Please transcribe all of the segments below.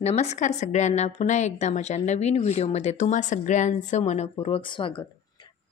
नमस्कार सगळ्यांना, पुन्हा एकदा माझ्या नवीन व्हिडिओमध्ये तुम्हा सगळ्यांचं मनपूर्वक स्वागत.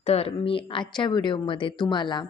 तर मी आजच्या व्हिडिओमध्ये तुम्हाला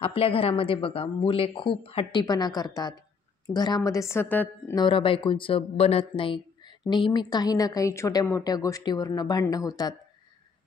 आपल्या घरामध्ये बघा मुले खूप हट्टीपणा करतात. घरामध्ये सतत नवरा बायकोंचं बनत नाही. नेहमी काही ना काही छोट्या मोठ्या गोष्टीवरनं भांडणं होतात.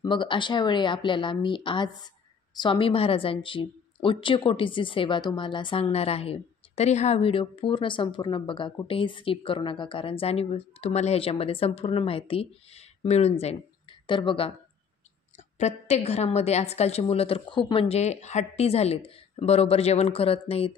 मग अशा वेळी आपल्याला मी आज स्वामी महाराजांची उच्च कोटीची सेवा तुम्हाला सांगणार आहे. तरी हा व्हिडिओ संपूर्ण बघा, कुठेही स्किप करू नका, कारण जाणीव तुम्हाला ह्याच्यामध्ये संपूर्ण माहिती मिळून जाईल. तर बघा, प्रत्येक घरामध्ये आजकालची मुलं तर खूप म्हणजे हट्टी झालीत. बरोबर जेवण करत नाहीत.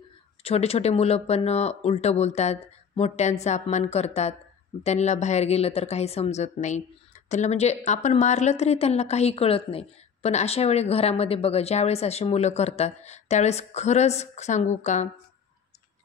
छोटे छोटे मुलं पण उलटं बोलतात, मोठ्यांचा अपमान करतात. त्यांना बाहेर गेलं तर काही समजत नाही. त्यांना म्हणजे आपण मारलं तरी त्यांना काही कळत नाही. पण अशा वेळी घरामध्ये बघा, ज्यावेळेस अशी मुलं करतात त्यावेळेस खरंच सांगू का,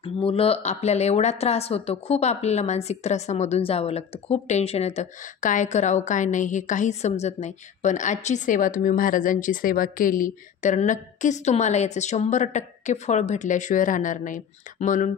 मुलं आपल्याला एवढा त्रास होतो, खूप आपल्याला मानसिक त्रासामधून जावं लागतं, खूप टेन्शन येतं. काय करावं काय नाही हे काहीच समजत नाही. पण आजची सेवा तुम्ही महाराजांची सेवा केली तर नक्कीच तुम्हाला याचं 100% फळ भेटल्याशिवाय राहणार नाही. म्हणून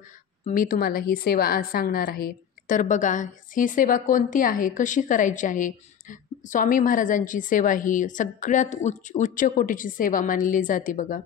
मी तुम्हाला ही सेवा आज सांगणार आहे. तर बघा, ही सेवा कोणती आहे, कशी करायची आहे. स्वामी महाराजांची सेवा ही सगळ्यात उच्च कोटीची सेवा मानली जाते बघा.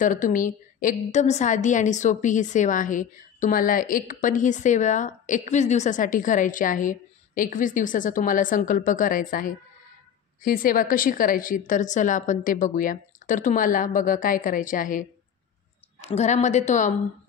तर तुम्ही एकदम साधी आणि सोपी ही सेवा आहे. तुम्हाला ही सेवा 21 दिवसासाठी करायची आहे. 21 दिवसाचा तुम्हाला संकल्प करायचा आहे. ही सेवा कशी करायची तर चला आपण ते बघूया. तर तुम्हाला बघा काय करायचे आहे. घरामध्ये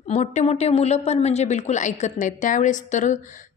मोठे मोठे मुलं पण म्हणजे बिलकुल ऐकत नाहीत. त्यावेळेस तर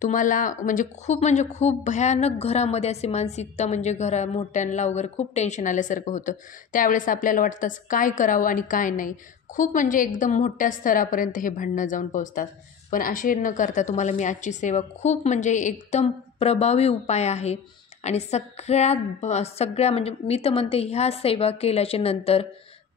तुम्हाला म्हणजे खूप भयानक घरामध्ये अशी मानसिकता, म्हणजे मोठ्यांना वगैरे खूप टेन्शन आल्यासारखं होतं. त्यावेळेस आपल्याला वाटतं काय करावं आणि काय नाही. खूप म्हणजे एकदम मोठ्या स्तरापर्यंत हे भांडणं जाऊन पोहोचतात. पण असे न करता तुम्हाला मी आजची सेवा खूप म्हणजे एकदम प्रभावी उपाय आहे. आणि सगळ्या म्हणजे मी तर म्हणते, ह्या सेवा केल्याच्या नंतर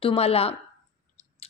तुम्हाला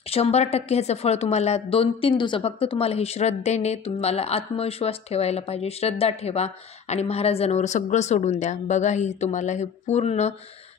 100% ह्याचं फळ तुम्हाला 2-3 दिवस, फक्त तुम्हाला हे श्रद्धेने, तुम्हाला आत्मविश्वास ठेवायला पाहिजे. श्रद्धा ठेवा आणि महाराजांवर सगळं सोडून द्या. बघा, तुम्हाला हे पूर्ण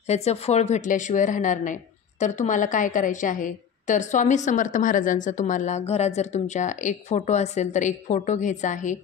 ह्याचं फळ भेटल्याशिवाय राहणार नाही. तर तुम्हाला काय करायचे आहे, तर स्वामी समर्थ महाराजांचा तुम्हाला घरात जर तुमच्या एक फोटो असेल तर एक फोटो घ्यायचा आहे,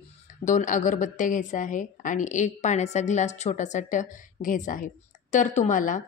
2 अगरबत्त्या घ्यायचा आहे आणि एक पाण्याचा ग्लास छोटासा घ्यायचा आहे. तर तुम्हाला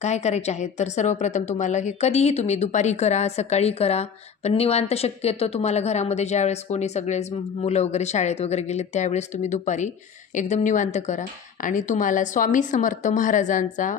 काय करायचे आहे, तर सर्वप्रथम तुम्हाला हे कधीही तुम्ही दुपारी करा, सकाळी करा, पण निवांत शक्यतो तुम्हाला घरामध्ये ज्यावेळेस कोणी सगळेच मुलं वगैरे शाळेत वगैरे गेले त्यावेळेस तुम्ही दुपारी एकदम निवांत करा. आणि तुम्हाला स्वामी समर्थ महाराजांचा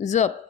जप,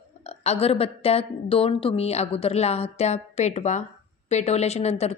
अगरबत्त्या 2 तुम्ही अगोदर त्या पेटवा. पेटवल्याच्या नंतर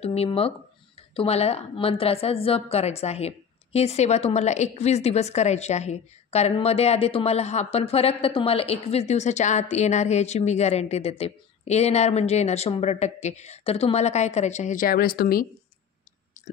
तुम्हाला मंत्राचा जप करायचा आहे. ही सेवा तुम्हाला 21 दिवस करायची आहे. कारण मध्ये आधी तुम्हाला पण फरक तर तुम्हाला 21 दिवसाच्या आत येणार, ह्याची मी गॅरंटी देते. येणार म्हणजे येणार 100%. तर तुम्हाला काय करायचं आहे, ज्यावेळेस तुम्ही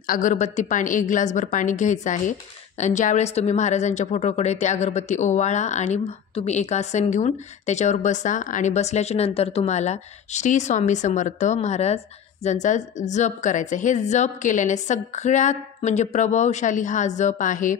अगरबत्ती एक ग्लासभर पाणी घ्यायचं आहे आणि ज्यावेळेस तुम्ही महाराजांच्या फोटोकडे ते अगरबत्ती ओवाळा आणि तुम्ही एक आसन घेऊन त्याच्यावर बसा. आणि बसल्याच्या नंतर तुम्हाला श्री स्वामी समर्थ महाराज ज्यांचा जप करायचा. हे जप केल्याने सगळ्यात म्हणजे प्रभावशाली हा जप आहे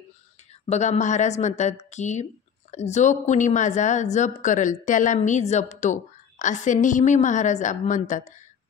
बघा. महाराज म्हणतात की जो कुणी माझा जप करल त्याला मी जपतो, असे नेहमी महाराज म्हणतात.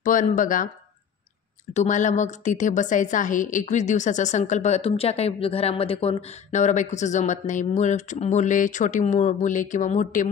पण बघा, तुम्हाला मग तिथे बसायचं आहे. 21 दिवसाचा संकल्प. तुमच्या काही घरामध्ये कोण नवरा बायकोचं जमत नाही, छोटी मुले किंवा मोठे,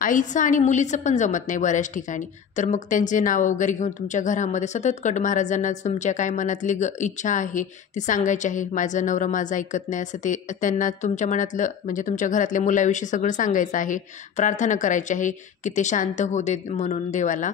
आईचं आणि मुलीचं पण जमत नाही बऱ्याच ठिकाणी. तर मग त्यांचे नाव वगैरे घेऊन तुमच्या घरामध्ये सतत महाराजांना तुमच्या काय मनातली इच्छा आहे ती सांगायची आहे. माझा नवरा माझं ऐकत नाही, असं ते त्यांना तुमच्या मनातलं म्हणजे तुमच्या घरातल्या मुलाविषयी सगळं सांगायचं आहे. प्रार्थना करायची आहे की ते शांत होऊ दे म्हणून देवाला.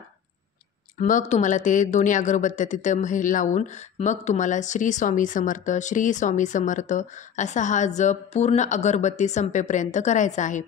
मग तुम्हाला ते दोन्ही अगरबत्त्या तिथं लावून मग तुम्हाला श्री स्वामी समर्थ, श्री स्वामी समर्थ असा हा जप पूर्ण अगरबत्ती संपेपर्यंत करायचा आहे.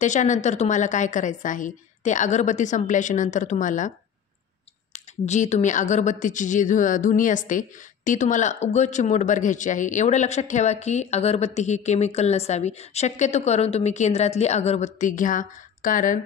त्याच्यानंतर तुम्हाला काय करायचं आहे, ते अगरबत्ती संपल्याच्या नंतर तुम्हाला तुम्ही अगरबत्तीची जी धुनी असते ती तुम्हाला उगाच चिमूटभर घ्यायची आहे. एवढं लक्षात ठेवा की अगरबत्ती ही केमिकल नसावी. शक्यतो करून तुम्ही केंद्रातली अगरबत्ती घ्या, कारण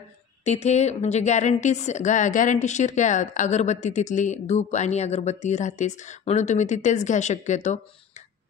तिथे म्हणजे गॅरंटीशीर अगरबत्ती, तिथली धूप आणि अगरबत्ती राहतेच, म्हणून तुम्ही तिथेच घ्या शक्यतो.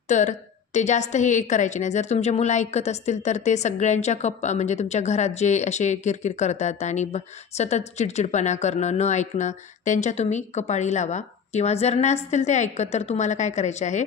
तर ते जास्त हे करायचे नाही. जर तुमचे मुलं ऐकत असतील तर ते सगळ्यांच्या म्हणजे तुमच्या घरात जे असे किरकिर करतात आणि सतत चिडचिडपणा करणं, न ऐकणं, त्यांच्या तुम्ही कपाळी लावा. किंवा जर नसतील ते ऐकत तर तुम्हाला काय करायचे आहे,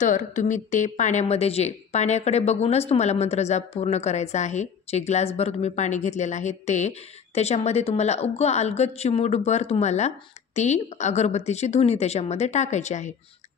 तर तुम्ही ते पाण्यामध्ये जे पाण्याकडे बघूनच तुम्हाला मंत्र जाप पूर्ण करायचा आहे. जे ग्लासभर तुम्ही पाणी घेतलेलं आहे ते त्याच्यामध्ये तुम्हाला अलगद चिमूटभर तुम्हाला ती अगरबत्तीची धुनी त्याच्यामध्ये टाकायची आहे.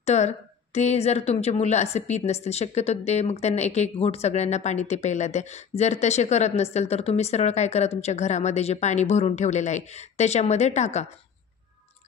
तर ते जर तुमचे मुलं असे पीत नसतील, शक्यतो ते मग त्यांना एक एक घोट सगळ्यांना पाणी ते प्यायला द्या. जर तसे करत नसतील तर तुम्ही सरळ काय करा, तुमच्या घरामध्ये जे पाणी भरून ठेवलेलं आहे त्याच्यामध्ये टाका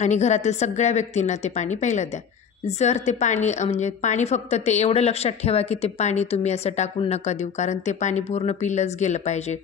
आणि घरातील सगळ्या व्यक्तींना ते पाणी प्यायला द्या. जर ते पाणी म्हणजे पाणी फक्त ते एवढं लक्षात ठेवा की ते पाणी तुम्ही असं टाकून नका देऊ, कारण ते पाणी पूर्ण पिलंच गेलं पाहिजे.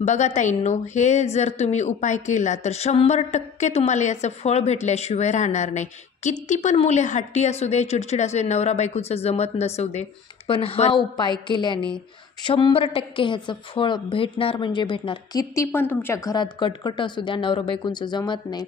बघा ताईंनो, हे जर तुम्ही उपाय केला तर 100% तुम्हाला याचं फळ भेटल्याशिवाय राहणार नाही. किती पण मुले हट्टी असू दे, चिडचिड असू दे, नवरा बायकोचं जमत नसू दे, पण हा उपाय केल्याने 100% ह्याचं फळ भेटणार म्हणजे भेटणार. किती पण तुमच्या घरात कटकट असू द्या, नवरा बायकोचं जमत नाही,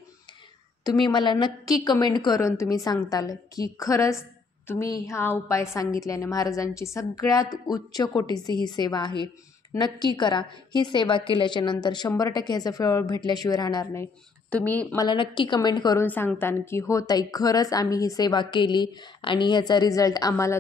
तुम्ही मला नक्की कमेंट करून तुम्ही सांगताल की खरंच तुम्ही हा उपाय सांगितल्याने महाराजांची सगळ्यात उच्च कोटीची ही सेवा आहे. नक्की करा. ही सेवा केल्याच्या नंतर 100% ह्याचं फळ भेटल्याशिवाय राहणार नाही. तुम्ही मला नक्की कमेंट करून सांगता की हो ताई, खरंच आम्ही ही सेवा केली आणि ह्याचा रिझल्ट आम्हाला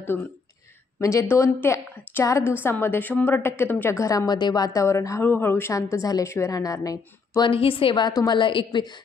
म्हणजे 2 ते 4 दिवसांमध्ये 100% तुमच्या घरामध्ये वातावरण हळूहळू शांत झाल्याशिवाय राहणार नाही. पण ही सेवा तुम्हाला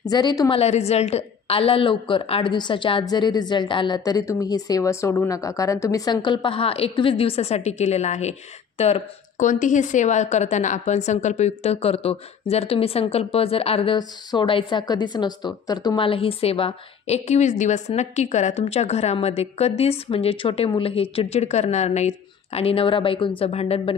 जरी तुम्हाला रिझल्ट आला लवकर, 8 दिवसाच्या आत जरी रिझल्ट आला तरी तुम्ही ही सेवा सोडू नका, कारण तुम्ही संकल्प हा 21 दिवसासाठी केलेला आहे. तर कोणतीही सेवा करताना आपण संकल्पयुक्त करतो. जर तुम्ही संकल्प अर्ध सोडायचा कधीच नसतो, तर तुम्हाला ही सेवा 21 दिवस नक्की करा. तुमच्या घरामध्ये कधीच म्हणजे छोटे मुलं हे चिडचिड करणार नाहीत आणि नवरा बायकोंचं भांडण पण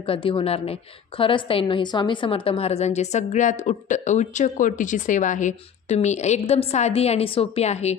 कधी होणार नाही. खरंच ताईंनो, ही स्वामी समर्थ महाराजांची सगळ्यात उच्च कोटीची सेवा आहे. तुम्ही एकदम साधी आणि सोपी आहे.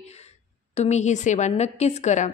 तुम्ही ही सेवा नक्कीच करा.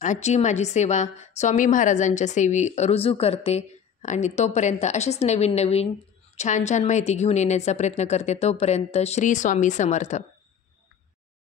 आजची माझी सेवा स्वामी महाराजांच्या सेवी रुजू करते आणि तोपर्यंत अशीच नवीन छान माहिती घेऊन येण्याचा प्रयत्न करते. तोपर्यंत श्री स्वामी समर्थ.